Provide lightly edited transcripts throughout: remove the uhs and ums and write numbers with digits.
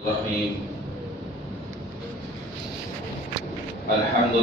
الرحيم. الحمد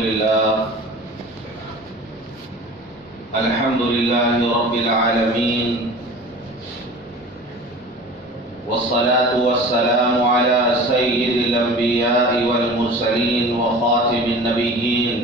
لله رب العالمين، والصلاة والسلام على سيد الأنبياء والمرسلين وخاتم النبيين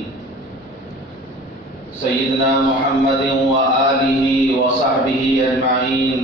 سيدنا محمد وآله وصحبه أجمعين،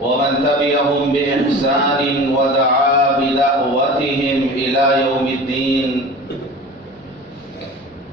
ومن تبعهم بإحسان ودعا بدعوتهم إلى يوم الدين.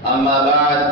أما بعد،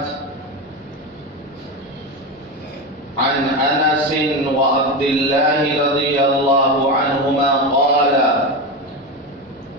عن أنس وعبد الله رضي الله عنهما قال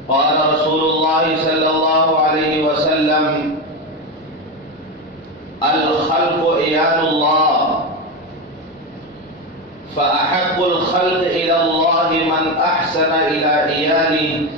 قال رسول الله صلى الله عليه وسلم: الخلق عيال الله، فأحب الخلق إلى الله من أحسن إلى عياله.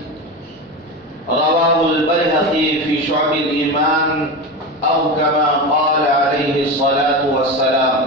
رواه البيهقي في شعب الإيمان، أو كما قال عليه الصلاة والسلام.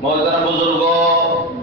محترم بزرگوں،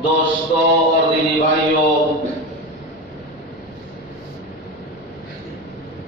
دوستوں اور دینی بھائیوں،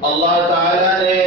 اللہ تعالی نے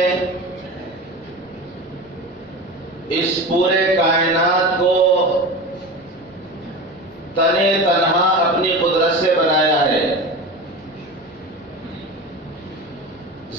اس پورے کائنات کو تنے تنہا اپنی قدرت سے بنایا ہے.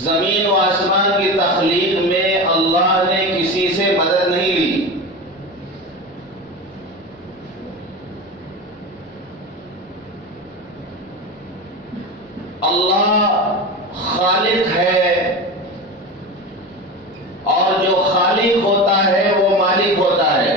زمین و آسمان کی تخلیق میں اللہ نے کسی سے مدد نہیں لی. اللہ خالق ہے، اور جو خالق ہوتا ہے وہ مالک ہوتا ہے.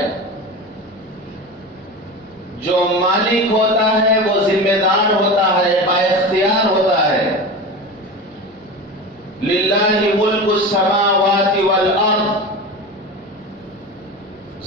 جو مالک ہوتا ہے وہ ذمہ دار ہوتا ہے، با اختیار ہوتا ہے. للہ ملک السماوات والارض،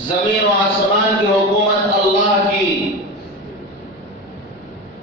زمین و آسمان کی حکومت اللہ کی.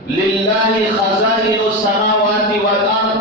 للہ خزائن السماوات والارض،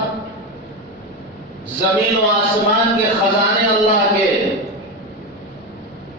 زمین و آسمان کے خزانے اللہ کے.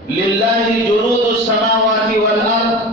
للہ جنود السماوات والارض،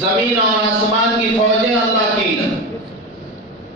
زمین اور آسمان کی فوجیں اللہ کی.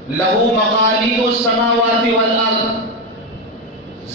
لہو مقالید السماوات والارض،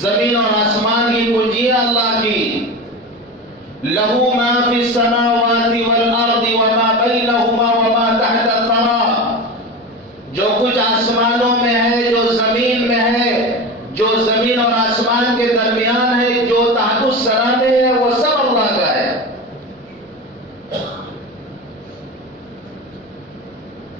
زمین اور آسمان کی کنجیاں اللہ کی. لہو ما فی السماوات والارض وما بینہما وما تحت الثری، جو کچھ آسمانوں میں ہے، جو زمین میں ہے، جو زمین اور آسمان کے درمیان ہے، جو تحت الثری میں ہے، وہ سب اللہ کا ہے.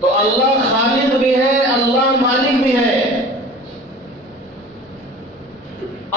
تو اللہ خالق بھی ہے، اللہ مالک بھی ہے.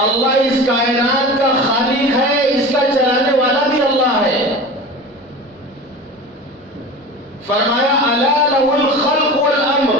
اللہ اس کائنات کا خالق ہے، اس کا چلانے والا بھی اللہ ہے. فرمایا: الا لہ الخلق والامر،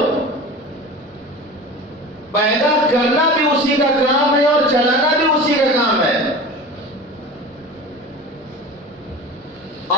پیدا کرنا بھی اسی کا کام ہے اور چلانا بھی اسی کا کام ہے.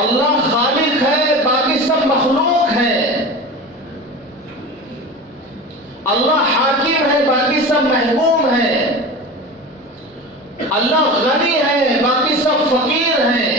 اللہ خالق ہے، باقی سب مخلوق ہیں. اللہ حاکم ہے، باقی سب محکوم ہیں. اللہ غنی ہے، باقی سب فقیر ہیں.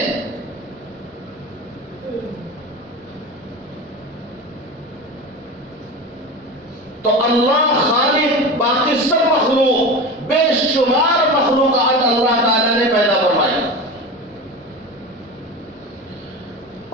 تو اللہ خالق، باقی سب مخلوق، بے شمار مخلوقات اللہ تعالی نے پیدا فرمائی،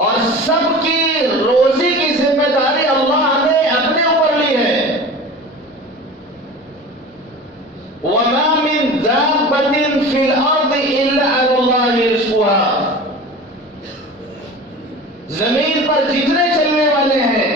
اور سب کی روزی کی ذمہ داری اللہ نے اپنے اوپر لی ہے. وَمَا مِن دَابَّةٍ فِي الْأَرْضِ إِلَّا عَلَى اللَّهِ رِزْقُهَا، زمین پر جتنے چلنے والے ہیں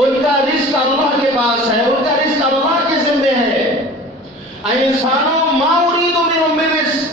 ان کا رزق اللہ کے پاس ہے، ان کا رزق اللہ کے ذمہ ہے. اے انسانوں، ما اريد منهم من رزق،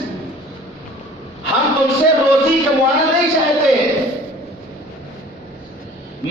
ہم تم سے روزی کموانا نہیں چاہتے.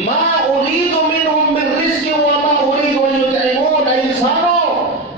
ما اريد منهم من رزق وما اريد ان يطعمون، اے انسانوں،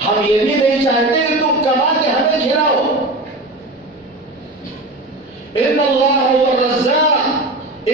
ہم یہ بھی نہیں چاہتے کہ تم کما کے ہمیں کھلاؤ. ان اللہ هو الرزاق،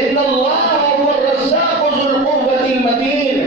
ان اللہ هو الرزاق ذو القوة المتین.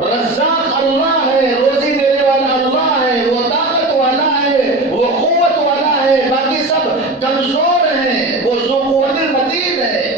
رزاق اللہ ہے، روزی دینے والا اللہ ہے، وہ طاقت والا ہے، وہ قوت والا ہے. باقی سب کمزور ہیں، وہ ذو قوت المتین ہے۔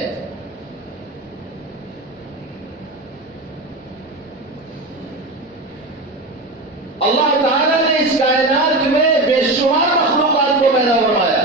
اللہ تعالیٰ نے اس کائنات میں بے شمار مخلوقات کو پیدا فرمایا۔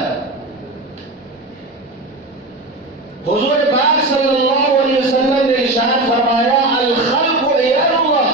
حضور پاک صلی اللہ علیہ وسلم نے ارشاد فرمایا الخلق عیال اللہ،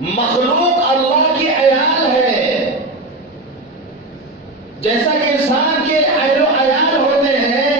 مخلوق اللہ کی عیال ہے۔ جیسا کہ انسان کے اہل و عیال ہوتے ہیں،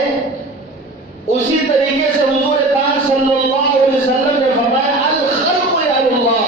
اسی طریقے سے حضور پاک صلی اللہ علیہ وسلم نے فرمایا الخلق عیال اللہ،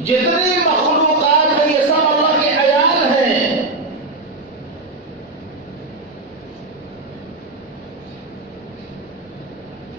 جتنی مخلوقات ہیں یہ سب اللہ کے عیال ہیں۔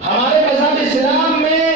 ہمارے مذہب اسلام میں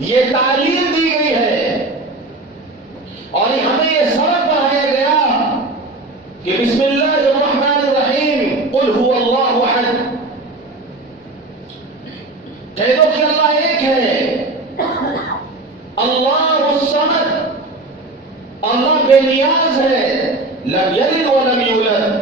یہ تعلیم دی گئی ہے اور ہمیں یہ سبق پڑھایا گیا کہ بسم اللہ الرحمن الرحیم قل هو اللہ احد، کہہ دو کہ اللہ ایک ہے، اللہ الصمد، اللہ بے نیاز ہے، لم یلد ولم یولد،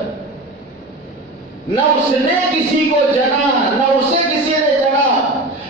نہ اس نے کسی کو جنا نہ اسے کسی نے جنا،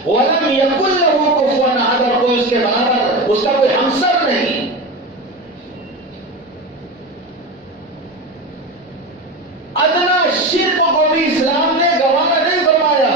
ولم یکن لہ کفوا احد، اور کوئی اس کے برابر، اس کا کوئی ہمسر نہیں۔ ادنا شرک کو بھی اسلام نے گوارا نہیں فرمایا۔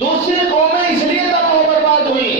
دوسری قومیں اس لیے تباہ و برباد ہوئی،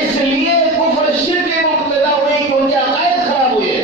اس لیے کفر شرک میں مبتلا ہوئی کہ ان کے عقائد خراب ہوئے۔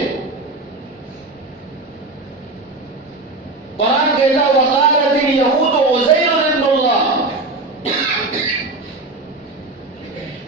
قرآن کہتا وقالت الیہود عزیر ابن اللہ،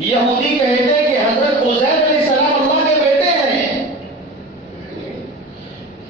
یہودی کہتے کہ حضرت عزیر علیہ السلام اللہ کے بیٹے ہیں۔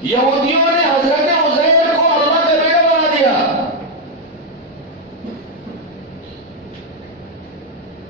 یہودیوں نے حضرت عزیر کو اللہ کا بیٹا بنا دیا۔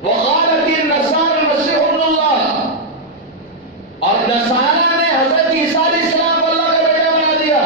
وقالت النصارى المسیح ابن اللہ، اور نصارہ نے حضرت عیسیٰ علیہ السلام کو اللہ کا بیٹا بنا دیا۔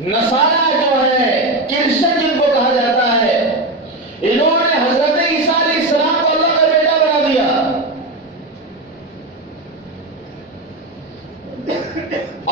نصارہ جو ہے کرسچن جن کو کہا جاتا ہے، انہوں نے حضرت عیسیٰ علیہ السلام کو اللہ کا بیٹا بنا دیا،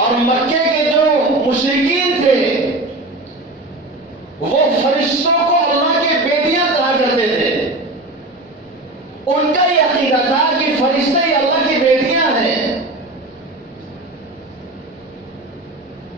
اور مکے کے جو مشرکین تھے وہ فرشتوں کو اللہ کے بیٹیاں کہا کرتے تھے۔ ان کا یہ عقیدہ تھا کہ فرشتے ہی اللہ کی بیٹیاں ہیں۔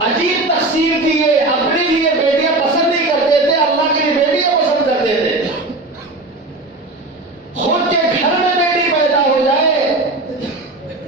عجیب تقسیم تھی یہ، اپنے لیے بیٹیاں پسند نہیں کرتے تھے، اللہ کے لیے بیٹیاں پسند کرتے تھے۔ خود کے گھر میں بیٹی پیدا ہو جائے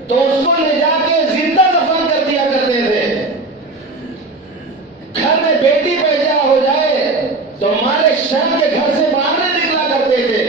تو اس کو لے جا کے زندہ دفن کر دیا کرتے تھے۔ گھر میں بیٹی پیدا ہو جائے تو ہمارے شرم کے گھر سے باہر نہیں نکلا کرتے تھے۔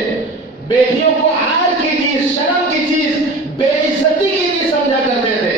بیٹیوں کو عار کی چیز، شرم کی چیز، بے عزتی کی چیز سمجھا کرتے تھے۔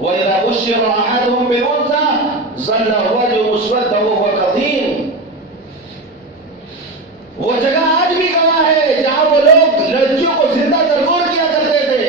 وَإِذَا بُشِّرَ أَحَدُهُم بِالْأُنثَىٰ ظَلَّ وَجْهُهُ مُسْوَدًّا وَهُوَ كَظِيمٌ، وہ جگہ آج بھی گواہ ہے جہاں وہ لوگ لڑکیوں کو زندہ درگور کیا کرتے تھے،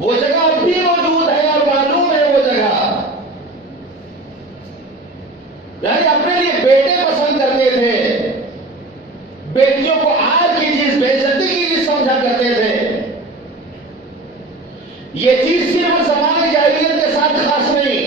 وہ جگہ اب بھی موجود ہے اور معلوم ہے وہ جگہ۔ یعنی اپنے لیے بیٹے پسند کرتے تھے، بیٹیوں کو عار کی چیز، بے عزتی کی چیز سمجھا کرتے تھے۔ یہ چیز صرف زمانے جاہلیت کے ساتھ خاص نہیں،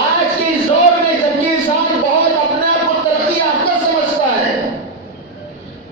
آج کے اس دور میں جبکہ انسان بہت اپنے آپ کو ترقی یافتہ سمجھتا ہے،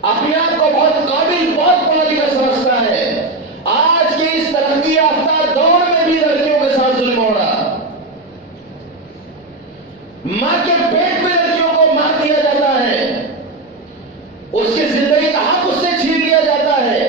اپنے آپ کو بہت قابل، بہت پڑھا لکھا سمجھتا ہے، آج کے اس ترقی یافتہ دور میں بھی لڑکیوں کے ساتھ ظلم ہو رہا۔ ماں کے پیٹ میں لڑکیوں کو مار دیا جاتا ہے، اس کی زندگی کا حق اس سے چھین لیا جاتا ہے۔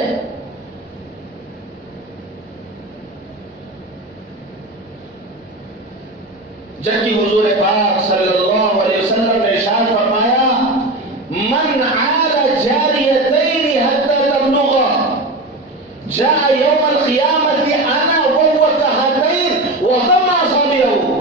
جبکہ حضور پاک صلی اللہ علیہ وسلم نے ارشاد فرمایا من عال جاریتین حتی تبلغا جاء یوم القیامت انا وهو كهاتین وضم اصابعه،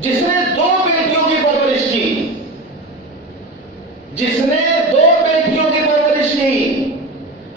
جس نے دو بیٹیوں کی پرورش کی، جس نے دو بیٹیوں کی پرورش کی،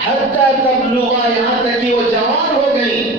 حتی تبلغا، یہاں تک کہ وہ جوان ہو گئی،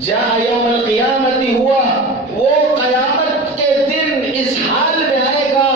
جاء یوم القیامت ہوا، وہ قیامت کے دن اس حال میں آئے گا،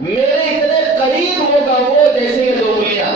میرے اتنے قریب ہوگا وہ جیسے یہ دو انگلیاں،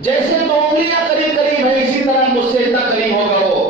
جیسے دو انگلیاں قریب قریب ہے اسی طرح مجھ سے اتنا قریب ہوگا وہ۔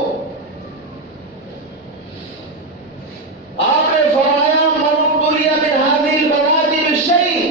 آپ نے فرمایا من ابتلی من هذه البنات بشيء،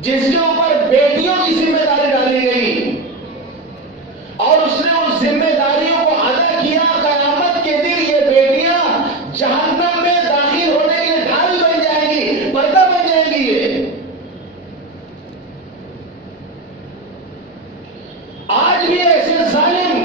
جس کے اوپر بیٹیوں کی ذمہ داری ڈالی گئی اور اس نے ان ذمہ داریوں کو ادا کیا، قیامت کے دن یہ بیٹیاں جہنم میں داخل ہونے کے لیے ڈھال بن جائیں گی، پردہ بن جائیں گی۔ یہ آج بھی ایسے ظالم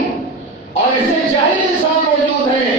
اور ایسے جاہل انسان موجود ہیں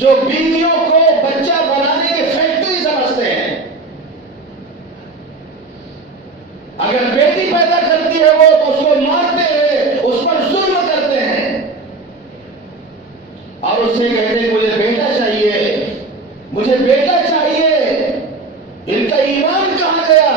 جو بیویوں کو بچہ بنانے کی فیکٹری سمجھتے ہیں۔ اگر بیٹی پیدا کرتی ہے وہ تو اس کو مارتے ہیں، اس پر ظلم کرتے ہیں اور اس سے کہتے ہیں مجھے بیٹا چاہیے، مجھے بیٹا چاہیے۔ ان کا ایمان کہاں گیا؟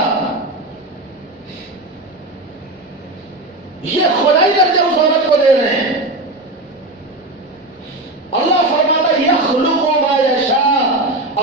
یہ خدائی درجہ اس عورت کو دے رہے ہیں۔ اللہ فرماتا ہے یخلق ما یشاء،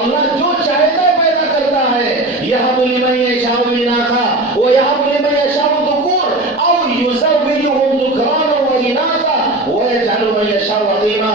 اللہ جو چاہتا ہے پیدا کرتا ہے۔ یہب لمن یشاء اناثا ویہب لمن یشاء الذکور او یزوجہم ذکرانا واناثا ویجعل من یشاء عقیما۔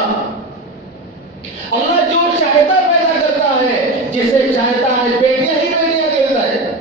اللہ جو چاہتا ہے پیدا کرتا ہے، جسے چاہتا ہے بیٹیاں ہی بیٹیاں دیتا ہے۔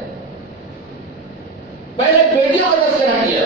پہلے بیٹیوں کا تذکرہ کیا،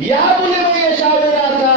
یہب لمن یشاء اناثا،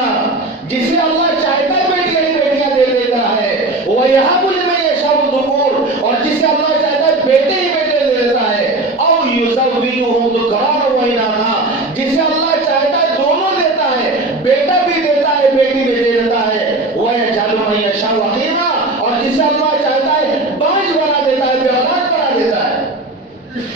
جسے اللہ چاہتا ہے بیٹیاں ہی بیٹیاں دے دیتا ہے، وَيَهَبُ لِمَن يَشَاءُ الذُّكُورَ، اور جسے اللہ چاہتا ہے بیٹے ہی بیٹے دے دیتا ہے، اَوْ يُزَوِّجُهُمْ ذُكْرَانًا وَإِنَاثًا، جسے اللہ چاہتا ہے دونوں دیتا ہے، بیٹا بھی دیتا ہے بیٹی بھی دے دیتا ہے، وَيَجْعَلُ مَن يَشَاءُ عَقِيمًا، اور جسے اللہ چاہتا ہے بانجھ بنا دیتا ہے، بے اولاد بنا دیتا ہے۔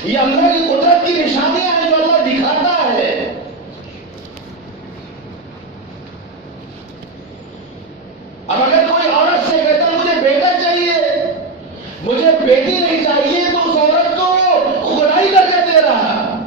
یہ اللہ کی قدرت کی نشانیاں ہیں جو اللہ دکھاتا ہے۔ اب اگر کوئی عورت سے کہتا مجھے بیٹا چاہیے، مجھے بیٹی نہیں چاہیے، تو اس عورت کو خدائی درجہ دے رہا،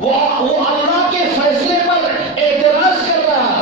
وہ اللہ کے فیصلے پر اعتراض کر رہا۔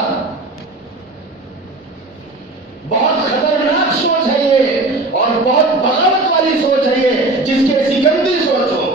بہت خطرناک سوچ ہے یہ اور بہت بغاوت والی سوچ ہے یہ، جس کی ایسی گندی سوچ ہو۔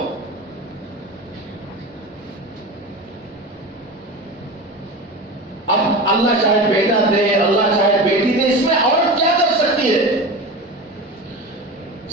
اب اللہ چاہے بیٹا دے، اللہ چاہے بیٹی دے، اس میں عورت کیا کر سکتی ہے؟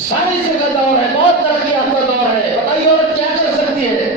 سائنس کا دور ہے، بہت ترقی یافتہ دور ہے، بتائیے عورت کیا کر سکتی ہے؟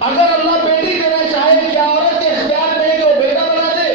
اگر اللہ بیٹی دینا چاہے، کیا عورت کے اختیار میں ہے کہ وہ بیٹا بنا دے؟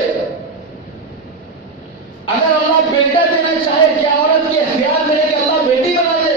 اگر اللہ بیٹا دینا چاہے، کیا عورت کے اختیار میں ہے کہ اللہ بیٹی بنا دے،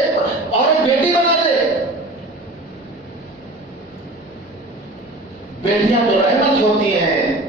عورت بیٹی بنا دے؟ بیٹیاں تو رحمت ہوتی ہیں،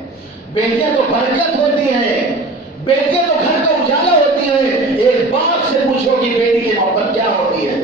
بیٹیاں تو برکت ہوتی ہیں، بیٹیاں تو گھر کا اجالا ہوتی ہیں۔ ایک باپ سے پوچھو کہ بیٹی کی محبت کیا ہوتی ہے۔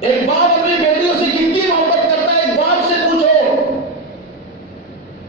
ایک باپ اپنی بیٹیوں سے کتنی محبت کرتا ہے، ایک باپ سے پوچھو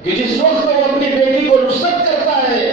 کہ جس وقت وہ اپنی بیٹی کو نصرت کرتا ہے،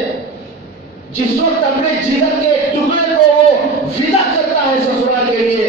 جس وقت اپنے جگر کے ایک ٹکڑے کو وہ ودا کرتا ہے سسرال کے لیے،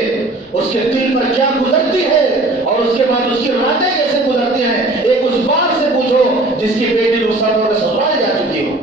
اس کے دل پر کیا گزرتی ہے اور اس کے بعد اس کی راتیں کیسے گزرتی ہیں۔ ایک اس باپ سے پوچھو جس کی بیٹی نصرت ہو کے سسرال جا چکی ہو۔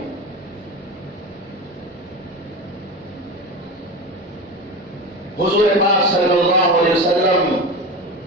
حضور پاک صلی اللہ علیہ وسلم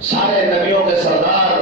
سارے نبیوں کے سردار،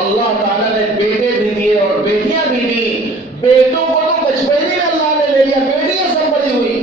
اللہ تعالیٰ نے بیٹے بھی دیے اور بیٹیاں بھی دی۔ بیٹوں کو تو بچپن میں اللہ نے لے لیا، بیٹیاں سب بڑی ہوئی۔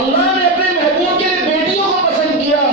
اللہ نے اپنے محبوب کے لیے بیٹیوں کو پسند کیا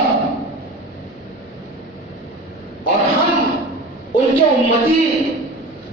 اور ہم ان کے امتی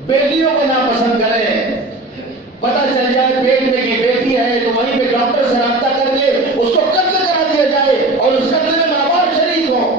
بیٹیوں کو ناپسند کریں۔ پتہ چل جائے پیٹ میں کی بیٹی ہے تو وہیں پہ ڈاکٹر سے رابطہ کر کے اس کو قتل کرا دیا جائے اور اس قتل میں ماں باپ شریک ہوں۔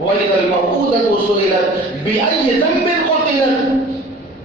وَإِذَا الْمَوْءُودَةُ سُئِلَتْ بِأَيِّ ذَنبٍ قُتِلَتْ،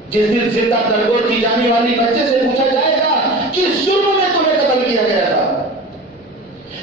جس دن زندہ درگور کی جانے والی بچے سے پوچھا جائے گا کس جرم میں تمہیں قتل کیا گیا تھا،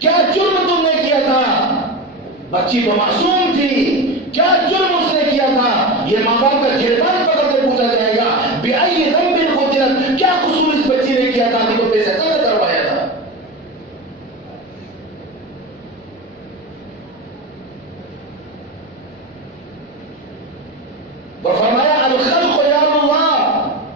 کیا جرم تم نے کیا تھا؟ بچی تو معصوم تھی، کیا جرم اس نے کیا تھا؟ یہ ماں باپ کا گردان پکڑ کے پوچھا جائے گا بِأَيِّ ذَنبٍ قُتِلَتْ، کیا قصور اس بچی نے کیا تھا کہ تم نے قتل کروایا تھا؟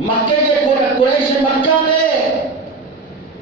مکے کے قریش مکہ نے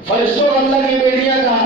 فرشتوں اللہ کی بیٹیاں کا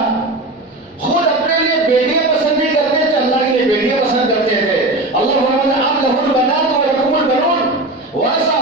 خود اپنے لیے بیٹیاں پسند نہیں کرتے تھے، اللہ کے لیے بیٹیاں پسند کرتے تھے. اللہ فرماتا آپ لہو البنات و لکم البنون. ویسا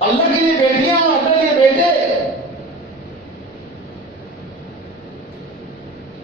اللہ کے لیے بیٹیاں اور اپنے لیے بیٹے.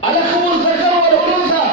الکم الذکر والانثی،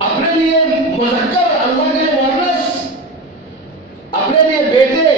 اپنے لیے مذکر اللہ کے لیے مؤنث، اپنے لیے بیٹے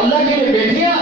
اللہ کے لیے بیٹیاں.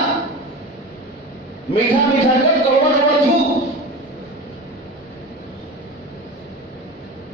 میٹھا میٹھا کر کڑوا کڑوا تھوک.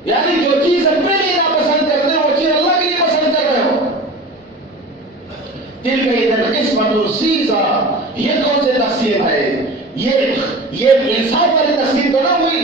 یعنی جو چیز اپنے لیے ناپسند کرتے ہو وہ چیز اللہ کے لیے پسند کر رہے ہو. دل کا ادھر قسمت سیزا، یہ کون سے تقسیم ہے؟ یہ انصاف والی تقسیم تو نہ ہوئی.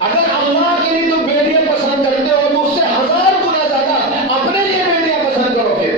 اگر اللہ کے لیے تم بیٹیاں پسند کرتے ہو تو اس سے 1000 گنا زیادہ اپنے لیے بیٹیاں پسند کرو. پھر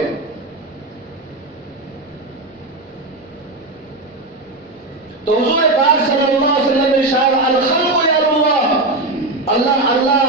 تو حضور پاک صلی اللہ علیہ وسلم نے ارشاد الخلق یا اللہ، اللہ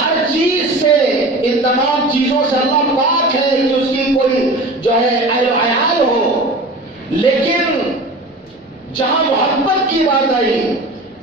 ہر چیز سے، ان تمام چیزوں سے اللہ پاک ہے کہ اس کی کوئی جو ہے اہل و عیال ہو. لیکن جہاں محبت کی بات آئی،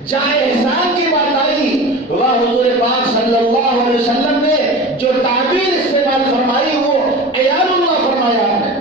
جہاں احسان کی بات آئی، وہ حضور پاک صلی اللہ علیہ وسلم نے جو تعبیر استعمال فرمائی وہ عیال اللہ فرمایا ہے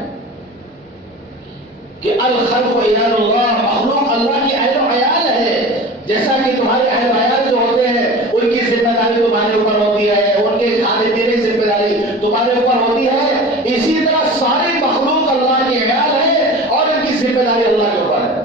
کہ الخلق عیال اللہ، مخلوق اللہ کی اہل و عیال ہے. جیسا کہ تمہارے اہل و عیال جو ہوتے ہیں ان کی ذمہ داری تمہارے اوپر ہوتی ہے، ان کے کھانے پینے کی ذمہ داری تمہارے اوپر ہوتی ہے، اسی طرح ساری مخلوق اللہ کی عیال ہے اور ان کی ذمہ داری اللہ کے اوپر ہے.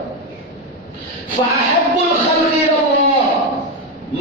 فَأَحَبُّ الْخَلْقِ إِلَى اللَّهِ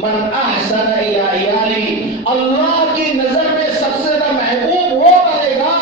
مَنْ أَحْسَنَ إِلَىٰ عِيَالِهِ. اللہ کی نظر میں سب سے زیادہ محبوب وہ بنے گا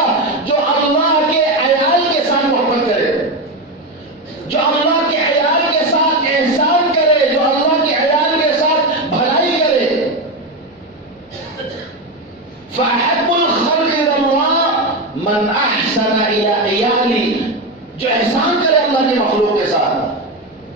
جو اللہ کے عیال کے ساتھ محبت کرے، جو اللہ کے عیال کے ساتھ احسان کرے، جو اللہ کے عیال کے ساتھ بھلائی کرے. فَأَحَبُّ الْخَلْقِ إِلَى اللَّهِ مَنْ أَحْسَنَ إِلَىٰ عِيَالِهِ، جو احسان کرے اللہ کی مخلوق کے ساتھ.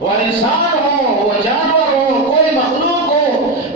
وہ انسان ہو، وہ جانور ہو، کوئی مخلوق ہو،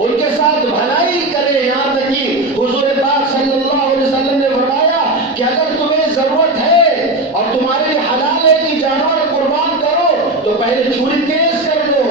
ان کے ساتھ بھلائی کرے. یہاں تک کہ حضور پاک صلی اللہ علیہ وسلم نے فرمایا کہ اگر تمہیں ضرورت ہے اور تمہارے لیے حلال ہے کہ جانور قربان کرو تو پہلے چھری تیز کر دو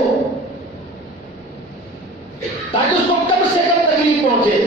تاکہ اس کو کم سے کم تکلیف پہنچے.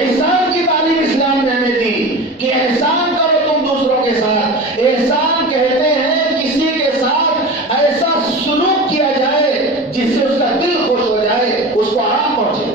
احسان کی تعلیم اسلام نے ہمیں دی کہ احسان کرو تم دوسروں کے ساتھ. احسان کہتے ہیں کسی کے ساتھ ایسا سلوک کیا جائے جس سے اس کا دل خوش ہو جائے، اس کو آرام پہنچے.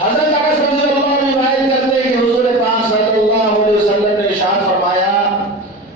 حضرت انس رضی اللہ عنہ روایت کرتے ہیں کہ حضور پاک صلی اللہ علیہ وسلم نے ارشاد فرمایا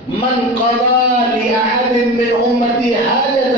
من قضى لأحد من امتی حاجة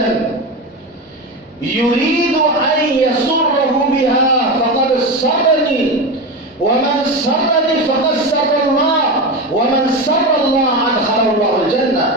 يريد ان يسره بها فقد سرني ومن سرني فقد سر الله ومن سر الله ادخله الله الجنة.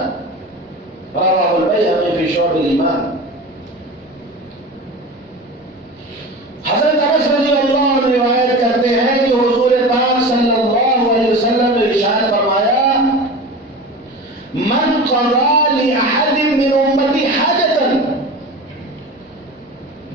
رواه البيهقي في شعب الإيمان. حضرت انس رضی اللہ عنہ روایت کرتے ہیں کہ حضور پاک صلی اللہ علیہ وسلم نے ارشاد فرمایا من قضى لأحد من امتی حاجة،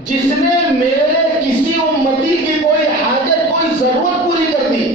جس نے میرے کسی امتی کی کوئی حاجت، کوئی ضرورت پوری کر دی،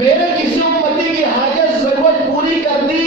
میرے کسی امتی کی حاجت ضرورت پوری کر دی،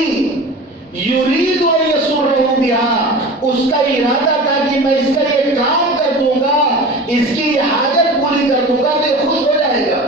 یرید ان یسرہ بہا، اس کا ارادہ تھا کہ میں اس کا یہ کام کر دوں گا، اس کی حاجت پوری کر دوں گا تو یہ خوش ہو جائے گا.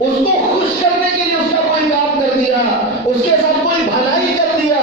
اس کو خوش کرنے کے لیے اس کا کوئی کام کر دیا، اس کے ساتھ کوئی بھلائی کر دیا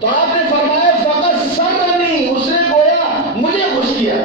تو آپ نے فرمایا فقط سرنی، اس نے گویا مجھے خوش کیا.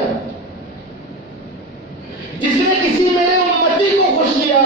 جس نے کسی میرے امتی کو خوش کیا،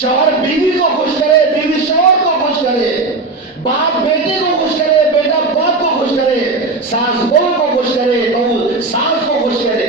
شوہر بیوی کو خوش کرے، بیوی شوہر کو خوش کرے، باپ بیٹے کو خوش کرے، بیٹا باپ کو خوش کرے، ساس بہو کو خوش کرے، بہو ساس کو خوش کرے،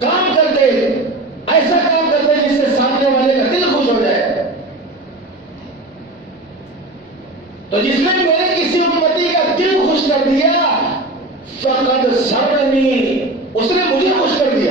کام کرتے ایسا کام کرتے جس سے سامنے والے کا دل خوش ہو جائے. تو جس نے میرے کسی امتی کا دل خوش کر دیا فقد سرنی، اس نے مجھے خوش کر دیا.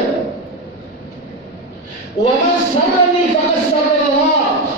وَمَنْ سَرَّنِي فَقَدْ سَرَّ اللَّهُ،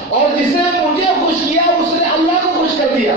اور جس نے مجھے خوش کیا اس نے اللہ کو خوش کر دیا.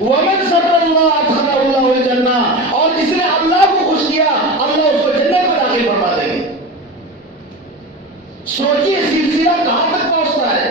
وَمَنْ سَرَّ اللَّهُ أَدْخَلَهُ اللَّهُ الْجَنَّةَ، اور جس نے اللہ کو خوش کیا اللہ اس کو جنت میں داخل فرما دیں گے. سوچیے سلسلہ کہاں تک پہنچتا ہے،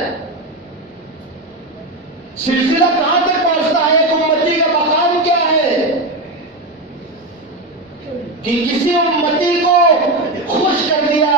سلسلہ کہاں تک پہنچتا ہے. ایک امتی کا مقام کیا ہے کہ کسی امتی کو خوش کر دیا،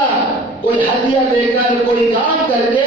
کوئی ہدیہ دے کر، کوئی کام کر کے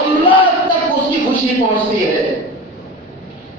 اللہ تک اس کی خوشی پہنچتی ہے.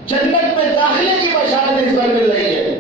جنت میں داخلے کی بشارت اس پر مل رہی ہے.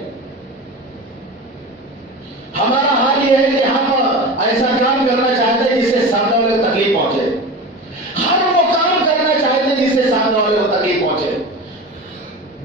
ہمارا حال یہ ہے کہ ہم ایسا کام کرنا چاہتے ہیں جس سے سامنے والے کو تکلیف پہنچے، ہر وہ کام کرنا چاہتے ہیں جس سے سامنے والے کو تکلیف پہنچے.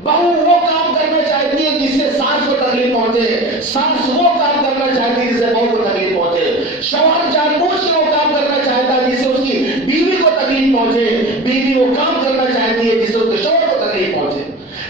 بہو وہ کام کرنا چاہتی ہے جس سے ساس کو تکلیف پہنچے، ساس وہ کام کرنا چاہتی ہے جس سے بہو کو تکلیف پہنچے. شوہر جان بوجھ کے وہ کام کرنا چاہتا ہے جس سے اس کی بیوی کو تکلیف پہنچے، بیوی وہ کام کرنا چاہتی ہے جس سے اس کے شوہر کو تکلیف پہنچے.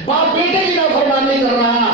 باپ بیٹے کی نافرمانی کر رہا،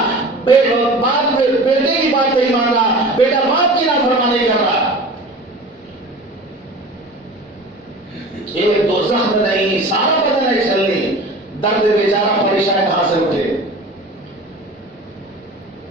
باپ بیٹے کی بات نہیں مان رہا، بیٹا باپ کی نافرمانی کر رہا. ایک دو زخم نہیں، سارا بدن ہے چھلنی. درد بیچارہ پریشان کہاں سے اٹھے.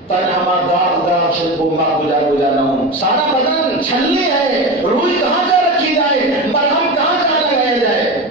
تن ہمارا داغ داغ شد بمبا گزار نہ ہوں. سارا بدن چھلنی ہے، روئی کہاں جا رکھی جائے، مرہم کہاں جا لگایا جائے.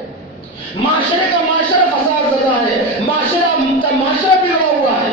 معاشرے کا معاشرہ فساد زدہ ہے، معاشرہ کا معاشرہ بگڑا ہوا ہے.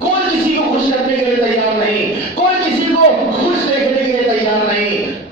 کوئی کسی کو خوش کرنے کے لیے تیار نہیں، کوئی کسی کو خوش دیکھنے کے لیے تیار نہیں.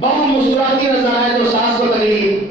بہو مسکراتی نظر آئے تو ساس کو تکلیف،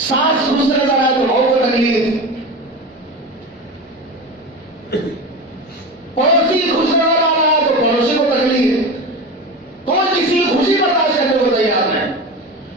ساس خوش نظر آئے تو بہو کو تکلیف، پڑوسی خوش نظر آ رہا ہے تو پڑوسی کو تکلیف. کوئی کسی کی خوشی برداشت کرنے کو تیار نہیں.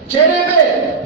چہرے پہ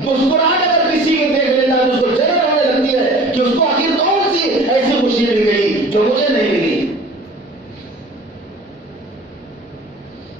مسکراہٹ اگر کسی کو دیکھ لیتا ہے تو اس کو جلن ہونے لگتی ہے کہ اس کو آخر کون سی ایسی خوشی مل گئی جو مجھے نہیں ملی.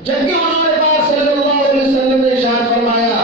جبکہ حضور پاک صلی اللہ علیہ وسلم نے ارشاد فرمایا،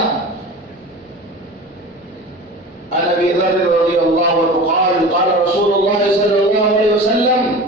عن ابی ذر رضی اللہ عنہ قال قال رسول اللہ صلی اللہ علیہ وسلم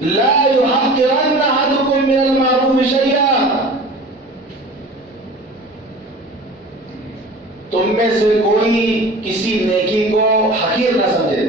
لا يحقرن احدكم من المعروف شيئا، تم میں سے کوئی کسی نیکی کو حقیر نہ سمجھے.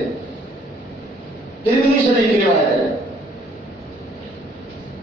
ترمذی شریف کی روایت ہے.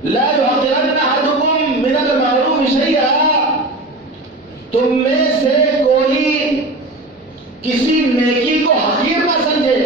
لا يحقرن احدكم من المعروف شيئا، تم میں سے کوئی کسی نیکی کو حقیر نہ سمجھے.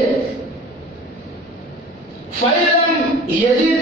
فَإِلَّمْ يَجِدْ،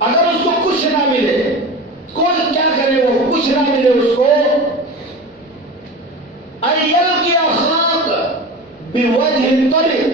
اگر اس کو کچھ نہ ملے، کوئی کیا کرے وہ کچھ نہ ملے اس کو، أَن يَلْقِيَ أَخَاكَ بِوَجْهٍ طَلِقٍ،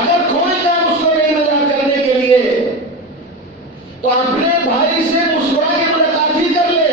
اگر کوئی کام اس کو نہیں ملا کرنے کے لیے تو اپنے بھائی سے مسکرا کے ملاقات ہی کر لے.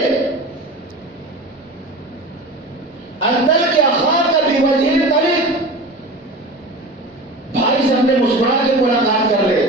اندر کے اخاق کا بھی وجہ طریق، بھائی سے اپنے مسکرا کے ملاقات کر لے.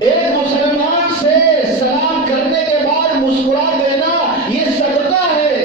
ایک مسلمان سے سلام کرنے کے بعد مسکرا دینا یہ صدقہ ہے.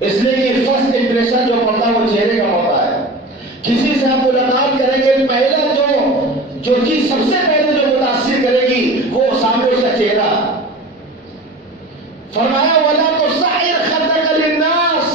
اس لیے کہ فرسٹ امپریشن جو پڑتا ہے وہ چہرے کا ہوتا ہے. کسی سے آپ ملاقات کریں گے پہلا جو چیز سب سے پہلے جو متاثر کرے گی وہ سامنے اس کا چہرہ. فرمایا وَلَا تُصَعِّرْ خَدَّكَ لِلنَّاسِ،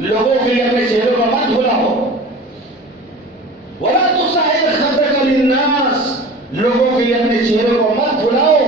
لوگوں کے لیے اپنے چہروں کو مت بھلاؤ. وَلَا تُصَعِّرْ خَدَّكَ لِلنَّاسِ، لوگوں کے لیے اپنے چہروں کو مت بھلاؤ.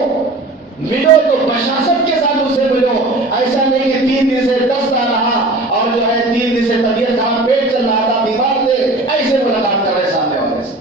ملو تو بشاشت کے ساتھ اس سے ملو. ایسا نہیں کہ 3 دن سے دست آ رہا اور جو ہے 3 دن سے طبیعت خراب، پیٹ چل رہا تھا، بیمار تھے، ایسے ملاقات کر رہے سامنے والے سے.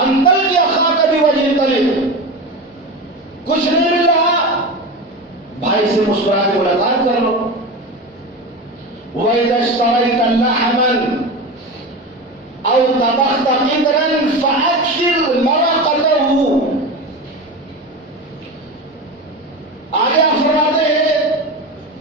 انتل کی اخلاق بھی وجہ طریق، کچھ نہیں مل رہا بھائی سے مسکرا کے ملاقات کر لو. وَإِذَا اشْتَرَيْتَ لَحْمًا أَوْ طَبَخْتَ قِدْرًا فَأَكْثِرْ مَرَقَتَهُ. آگے آپ فرماتے ہیں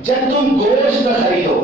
جب تم گوشت خریدو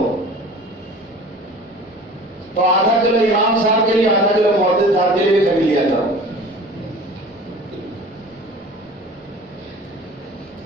تو آدھا کلو امام صاحب کے لیے، آدھا کلو محدث صاحب کے لیے بھی خرید لیا تھا.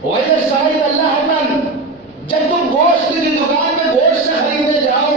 وَإِذَا اشْتَرَيْتَ لَحْمًا، جب تم گوشت کی دکان میں گوشت سے خریدنے جاؤ،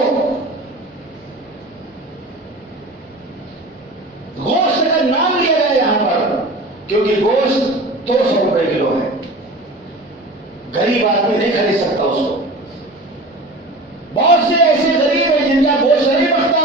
گوشت کا نام لیا گیا یہاں پر کیونکہ گوشت 200 روپے کلو ہے، غریب آدمی نہیں خرید سکتا اس کو. بہت سے ایسے غریب ہیں جن کا گوشت نہیں پکتا،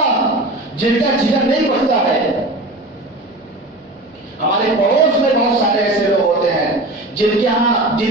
جن کا چکن نہیں پکتا ہے. ہمارے پڑوس میں بہت سارے ایسے لوگ ہوتے ہیں جن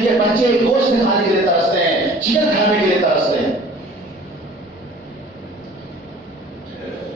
کے بچے گوشت کھانے کے لیے ترستے ہیں، چکن کھانے کے لیے ترستے ہیں.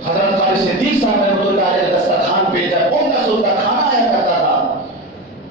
حضرت قاری صدیق صاحب رحمۃ اللہ علیہ دسترخوان پہ جب عمدہ سے عمدہ کھانا آیا کرتا تھا،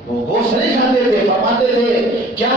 وہ گوشت نہیں کھاتے تھے. فرماتے تھے کیا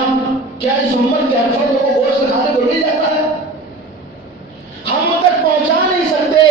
اس امت کے ہر فرد کو گوشت کھانے کو مل جاتا ہے؟ ہم تک پہنچا نہیں سکتے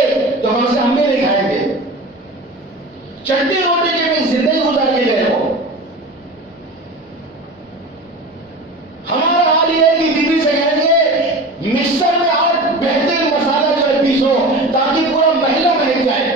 تو ہم سے ہم بھی نہیں کھائیں گے. چٹنی روٹی کے بھی زندگی گزار کے گئے ہو. ہمارا حال یہ ہے کہ بیوی سے کہیں گے مکسر میں آج بہترین مسالہ جو ہے پیسو تاکہ پورا محلہ مہک جائے.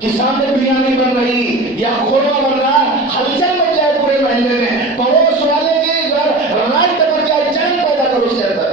کہ سامنے بریانی بن رہی یا قورمہ بن رہا، ہلچل مچ جائے پورے محلے میں، پڑوس والے کے گھر رنگ ٹپک جائے، چین پیدا کرو اس کے اندر.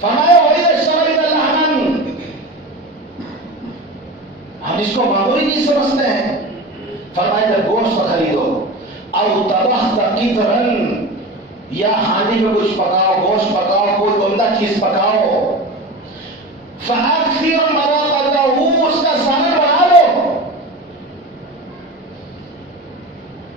فرمایا وَإِذَا اشْتَرَيْتَ لَحْمًا، ہم اس کو معمولی نہیں سمجھتے ہیں. فرمایا جب گوشت خریدو، او طبخت قطرا، یا ہانڈی میں کچھ پکاؤ، گوشت پکاؤ، کوئی عمدہ چیز پکاؤ، فَأَكْثِرْ مَرَاقَتَهُ، اس کا سالن بڑھا لو،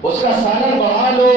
اس کا سالن بڑھا لو.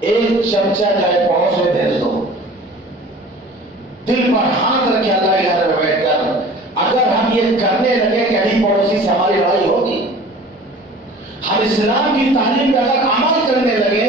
ایک چمچہ جائے پڑوس میں بھیج دو. دل پر ہاتھ رکھے اللہ کے گھر میں بیٹھ کر اگر ہم یہ کرنے لگے کہ ابھی پڑوسی سے ہماری لڑائی ہوگی، ہم اسلام کی تعلیم پہ اگر عمل کرنے لگے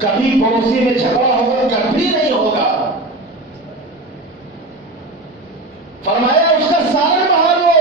کبھی پڑوسی میں جھگڑا ہوگا، کبھی نہیں ہوگا. فرمایا اس کا سالن بڑھا دو،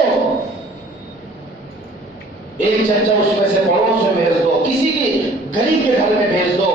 ایک چمچہ اس میں سے پڑوس میں بھیج دو، کسی کی غریب کے گھر میں بھیج دو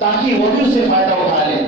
تاکہ وہ بھی اس سے فائدہ اٹھا لیں.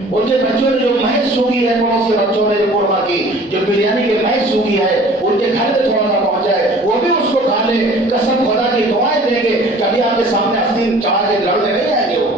ان کے بچوں نے جو مہک سوگی ہے، پڑوسی بچوں نے جو قورمہ کی، جو بریانی کی مہک سوگی ہے، ان کے گھر میں تھوڑا سا پہنچ جائے، وہ بھی اس کو کھا لے. قسم خدا کی دعائیں دیں گے، کبھی آپ کے سامنے آستین چڑھا کے لڑنے نہیں آئیں گے. وہ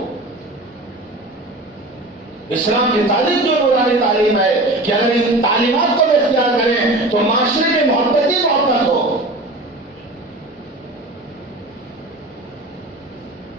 اسلام کی تعلیم جو نورانی تعلیم ہے کہ اگر ان تعلیمات کو بھی اختیار کریں تو معاشرے میں محبت ہی محبت ہو.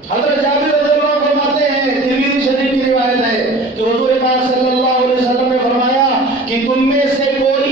حضرت جابر رضی اللہ عنہ فرماتے ہیں، ترمذی شریف کی روایت ہے کہ حضور پاک صلی اللہ علیہ وسلم نے فرمایا کہ تم میں سے کوئی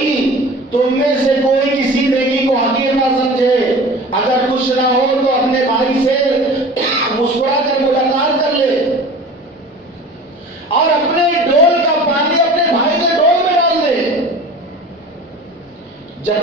کسی نیکی کو حقیر نہ سمجھے، اگر کچھ نہ ہو تو اپنے بھائی سے مسکرا کر ملاقات کر لے اور اپنے ڈول کا پانی اپنے بھائی کے ڈول میں ڈال دے. جب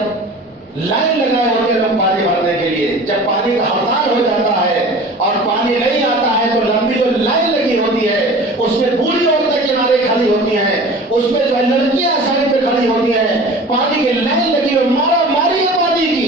لائن لگائے ہوتے ہیں لوگ پانی بھرنے کے لیے، جب پانی کا ہڑتال ہو جاتا ہے اور پانی نہیں آتا ہے تو لمبی جو لائن لگی ہوتی ہے اس میں بوڑھی عورتیں کنارے کھڑی ہوتی ہیں، اس میں جو لڑکیاں سائڈ پہ کھڑی ہوتی ہیں، پانی کی لائن لگی اور مارا ماری ہے پانی کی.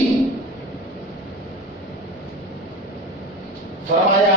فرمایا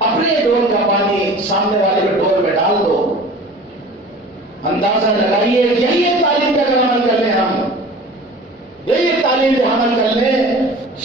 اپنے ڈول کا پانی سامنے والے کے ڈول میں ڈال دو. اندازہ لگائیے یہی ایک تعلیم پہ اگر عمل کر لیں ہم، یہی ایک تعلیم پہ عمل کر لیں،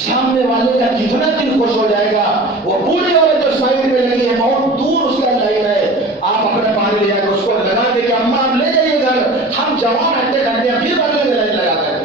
سامنے والے کا کتنا دل خوش ہو جائے گا. وہ بوڑھی عورت جو سائڈ پہ لگی ہے بہت دور اس کا لائن ہے، آپ اپنا پانی لے جا کے اس کو لگا دے کہ اماں آپ لے جائیے گھر، ہم جوان ہٹتے پھر اگلے میں لائن لگا کر.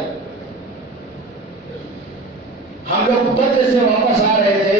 ہم لوگ بدر سے واپس آ رہے تھے،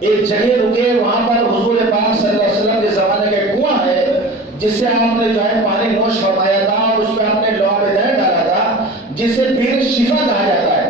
ایک جگہ رکے، وہاں پر حضور پاک صلی اللہ علیہ وسلم کے زمانے کا کنواں ہے جس سے آپ نے جو ہے پانی نوش فرمایا تھا اور اس پہ آپ نے لوہا میں زہر ڈالا تھا جسے پیر شفا کہا جاتا ہے.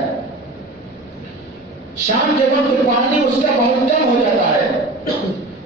شام کے وقت پانی اس کا بہت کم ہو جاتا ہے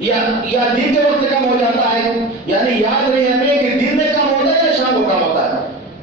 یا دن کے وقت کم ہو جاتا ہے، یعنی یاد نہیں ہمیں کہ دن میں کم ہوتا ہے یا شام کو کم ہوتا ہے.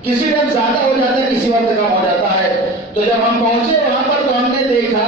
کسی ٹائم زیادہ ہو جاتا ہے، کسی وقت کم ہو جاتا ہے. تو جب ہم پہنچے وہاں پر تو ہم نے دیکھا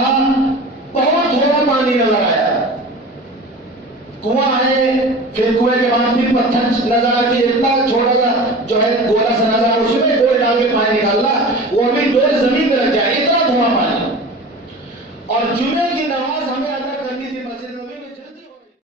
بہت تھوڑا پانی نظر آیا. کنواں ہے، پھر کنویں کے بعد پھر پتھر نظر آتی، اتنا چھوٹا سا جو ہے گولا سا نظر آ، اس میں ڈول ڈال کے پانی نکالنا، وہ بھی ڈول زمین پہ رکھ جائے، اتنا تھوڑا پانی. اور جمعے کی نماز ہمیں